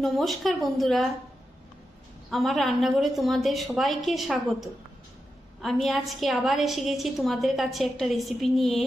নমস্কার বন্ধুরা, আমার রান্নাঘরে তোমাদের সবাইকে স্বাগত। আমি আজকে আবার এসে গেছি তোমাদের কাছে একটা রেসিপি নিয়ে,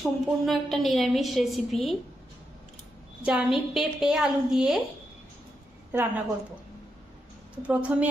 সম্পূর্ণ একটা নিরামিষ রেসিপি, যা আমি পেঁপে আলু দিয়ে রান্না করব। তো প্রথমে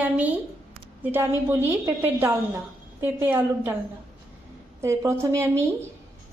যেটা আমি বলি পেঁপের ডালনা, পেঁপে আলুর ডালনা। তো প্রথমে আমি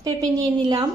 পেঁপে নিয়ে নিলাম,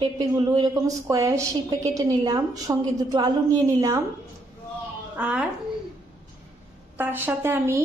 পেঁপেগুলো এরকম স্কোয়ার শেপে কেটে নিলাম, সঙ্গে দুটো আলু নিয়ে নিলাম, আর তার সাথে আমি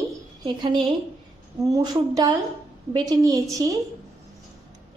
এখানে মসুর ডাল বেটে নিয়েছি।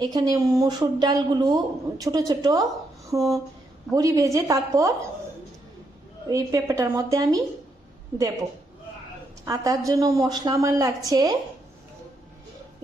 এখানে মসুর ডালগুলো ছোট ছোট বড়ি ভেজে তারপর এই পেঁপেটার মধ্যে আমি দেব। আর তার জন্য মশলা আমার লাগছে,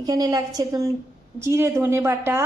এখানে লাগছে জিরে ধনে বাটা,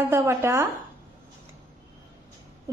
আদা বাটা,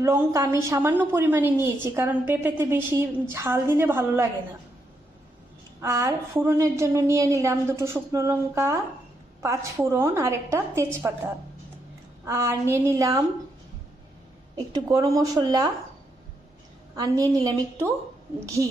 লঙ্কা আমি সামান্য পরিমাণে নিয়েছি, কারণ পেঁপেতে বেশি ঝাল দিলে ভালো লাগে না। আর ফোড়নের জন্য নিয়ে নিলাম দুটো শুকনো লঙ্কা, 5 ফোড়ন আর একটা তেজপাতা। আর নিয়ে নিলাম একটু গরম মশলা, আর নিয়ে নিলাম একটু ঘি।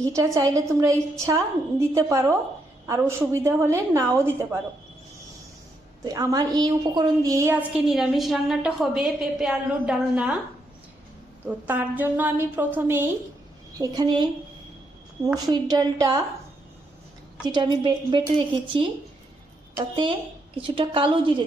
ঘিটা চাইলে তোমরা ইচ্ছা দিতে পারো, আর অসুবিধা হলে নাও দিতে পারো। তো আমার এই উপকরণ দিয়েই আজকে নিরামিষ রান্নাটা হবে, পেঁপে আলুর ডালনা। তো তার জন্য আমি প্রথমেই এখানে মসুর ডালটা, যেটা আমি বেটে রেখেছি, তাতে কিছুটা কালো জিরে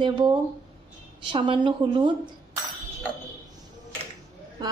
দেব সামান্য হলুদ,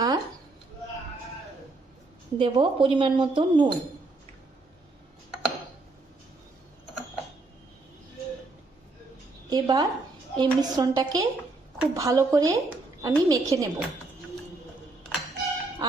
আর দেব পরিমাণ মতো নুন। এবার এই মিশ্রণটাকে খুব ভালো করে আমি মেখে নেব,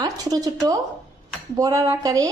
আর ছোট ছোট বড়ার আকারে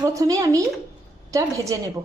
প্রথমে আমি এটা ভেজে নেব।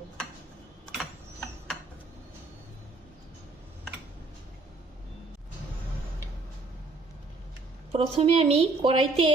প্রথমে আমি কড়াইতে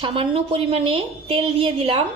সামান্য পরিমাণে তেল দিয়ে দিলাম,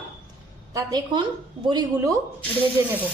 তাতে এখন বড়িগুলো ভেজে নেব।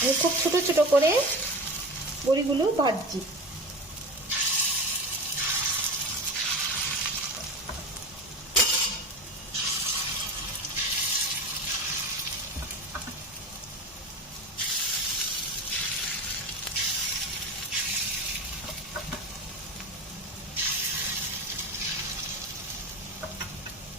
আমি খুব ছোট ছোট করে বড়িগুলো ভাজছি।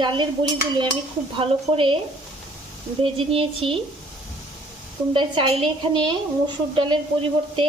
ডালের বড়িগুলো আমি খুব ভালো করে ভেজে নিয়েছি। তোমরা চাইলে এখানে মসুর ডালের পরিবর্তে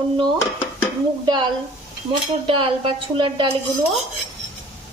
অন্য মুগ ডাল, মটর ডাল বা ছোলার ডাল এগুলো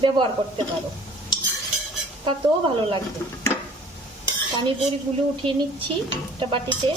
ব্যবহার করতে পারো, তাতেও ভালো লাগবে। আমি বড়িগুলো উঠিয়ে নিচ্ছি একটা বাটিতে।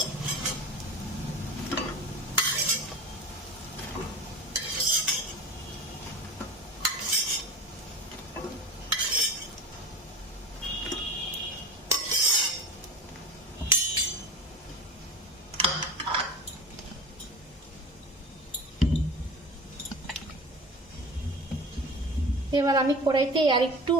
এবার আমি কড়াইতে আর একটু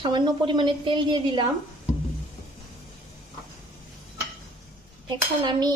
সামান্য পরিমাণে তেল দিয়ে দিলাম। এখন আমি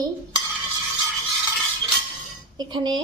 এখানে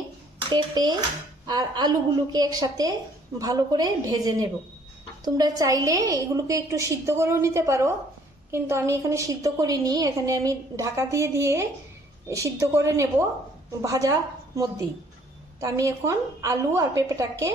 পেঁপে আর আলুগুলোকে একসাথে ভালো করে ভেজে নেব। তোমরা চাইলে এগুলোকে একটু সিদ্ধ করেও নিতে পারো, কিন্তু আমি এখানে সিদ্ধ করিনি। এখানে আমি ঢাকা দিয়ে দিয়ে সিদ্ধ করে নেব ভাজা মধ্যেই। তো আমি এখন আলু আর পেঁপেটাকে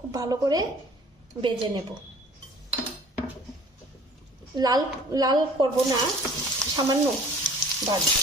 খুব ভালো করে ভেজে নেব। লাল লাল করব না, সামান্য ভাজি।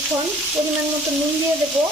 এখন পরিমাণ মতো নুন দিয়ে দেবো,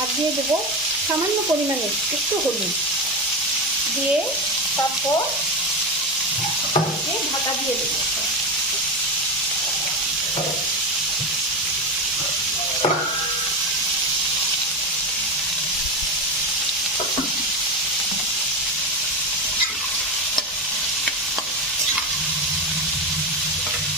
আর দিয়ে দেবো সামান্য পরিমাণে একটু হলুদ দিয়ে, তারপর ঢাকা দিয়ে দেবো।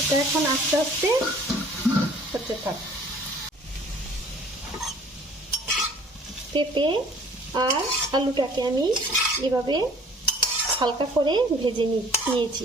এটা এখন আস্তে আস্তে হতে থাক। পেঁপে আর আলুটাকে আমি এভাবে হালকা করে ভেজে নিয়েছি।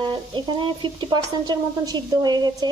আর এখানে 50%-এর মতন সিদ্ধ হয়ে গেছে,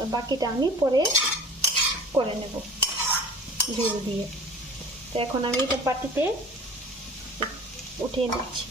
আর বাকিটা আমি পরে করে নেব ঝোল দিয়ে। তো এখন আমি এটা বাটিতে উঠিয়ে নিচ্ছি।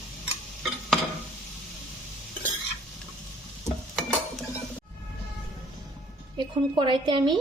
এখন কড়াইতে আমি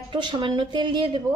একটু সামান্য তেল দিয়ে দেব।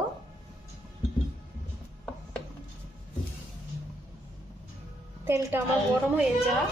তেলটা আমার গরম হয়ে যাক।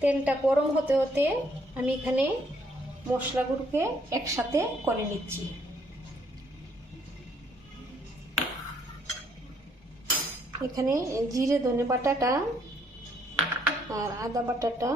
তেলটা গরম হতে হতে আমি এখানে মশলাগুলোকে একসাথে করে নিচ্ছি। এখানে জিরে ধনে বাটাটা আর আদা বাটাটা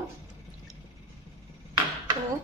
আর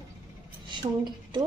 সঙ্গে একটু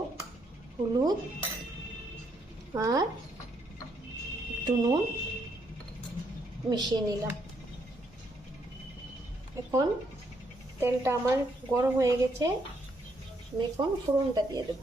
হলুদ আর একটু নুন মিশিয়ে নিলাম। এখন তেলটা আমার গরম হয়ে গেছে, আমি এখন ফোড়নটা দিয়ে দেব।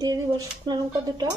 দিয়ে দিব শুকনো লঙ্কা দুটো,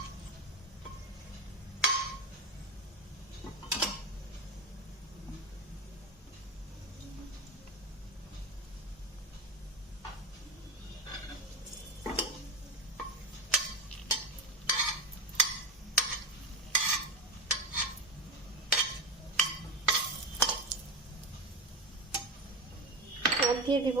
আর দিয়ে দিব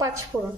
5 ফোড়ন।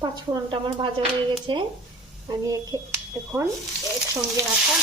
পাঁচফোড়নটা আমার ভাজা হয়ে গেছে, আমি এখন একসঙ্গে রাখা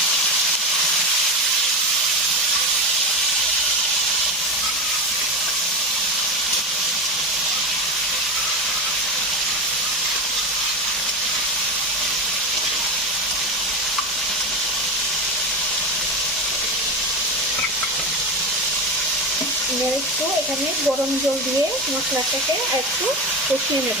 একটু এখানে গরম জল দিয়ে মশলাটাকে একটু কষিয়ে নেব।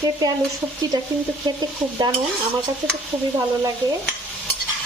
পেঁপে আলুর সবজিটা কিন্তু খেতে খুব দারুণ, আমার কাছে তো খুবই ভালো লাগে।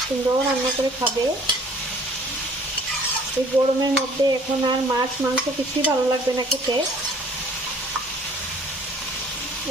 তোমরাও রান্না করে খাবে। এই গরমের মধ্যে এখন আর মাছ মাংস কিছুই ভালো লাগবে না খেতে।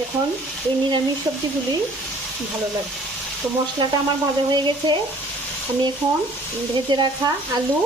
এখন এই নিরামিষ সবজিগুলি ভালো লাগবে। তো মশলাটা আমার ভাজা হয়ে গেছে, আমি এখন ভেজে রাখা আলু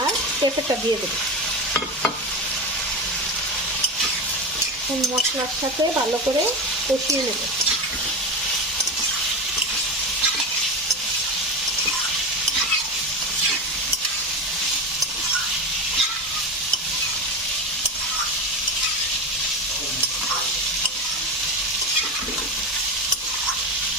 আর পেঁপেটা দিয়ে দেব। এখন মশলার সাথে ভালো করে কষিয়ে নেব।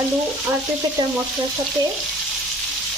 আলু আর পেঁপেটা মশলার সাথে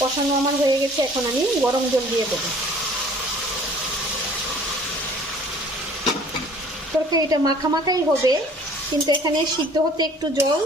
কষানো আমার হয়ে গেছে। এখন আমি গরম জল দিয়ে দেবো। তরকারিটা মাখা মাখাই হবে, কিন্তু এখানে সিদ্ধ হতে একটু জল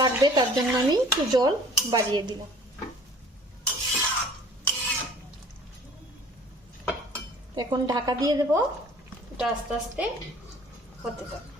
লাগবে, তার জন্য আমি একটু জল বাড়িয়ে দিলাম। এখন ঢাকা দিয়ে দেবো, এটা আস্তে আস্তে হতে থাকবে।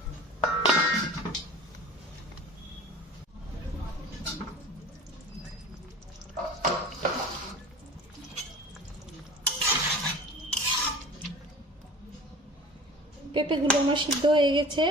পেঁপেগুলো আমার সিদ্ধ হয়ে গেছে।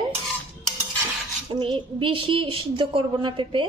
আমি বেশি সিদ্ধ করব না, পেঁপে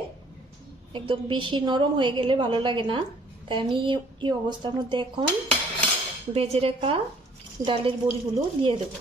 একদম বেশি নরম হয়ে গেলে ভালো লাগে না, তাই আমি এই অবস্থার মধ্যে এখন ভেজে রাখা ডালের বড়িগুলো দিয়ে দেবো।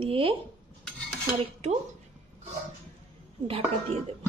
দিয়ে আর একটু ঢাকা দিয়ে দেব।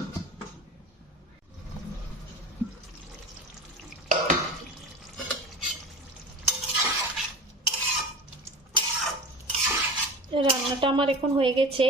রান্নাটা আমার এখন হয়ে গেছে।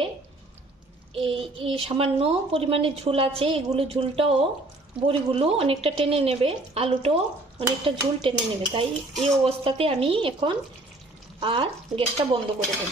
এই সামান্য পরিমাণে ঝোল আছে, এগুলো ঝোলটাও বড়িগুলো অনেকটা টেনে নেবে, আলুটাও অনেকটা ঝোল টেনে নেবে, তাই এই অবস্থাতে আমি এখন আর গ্যাসটা বন্ধ করে দেব।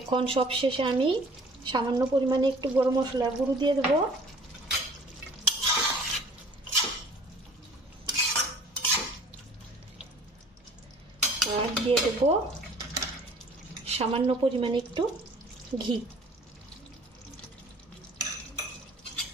এখন সব শেষে আমি সামান্য পরিমাণে একটু গরম মশলার গুঁড়ো দিয়ে দেবো। আর দিয়ে দেবো সামান্য পরিমাণে একটু ঘি।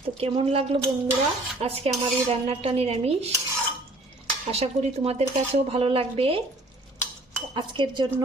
তো কেমন লাগলো বন্ধুরা আজকে আমার এই রান্নাটা নিরামিষ, আশা করি তোমাদের কাছেও ভালো লাগবে। আজকের জন্য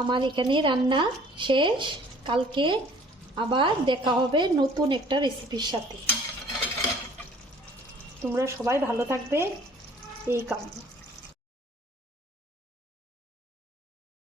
আমার এখানে রান্না শেষ, কালকে আবার দেখা হবে নতুন একটা রেসিপির সাথে। তোমরা সবাই ভালো থাকবে, এই কামনা।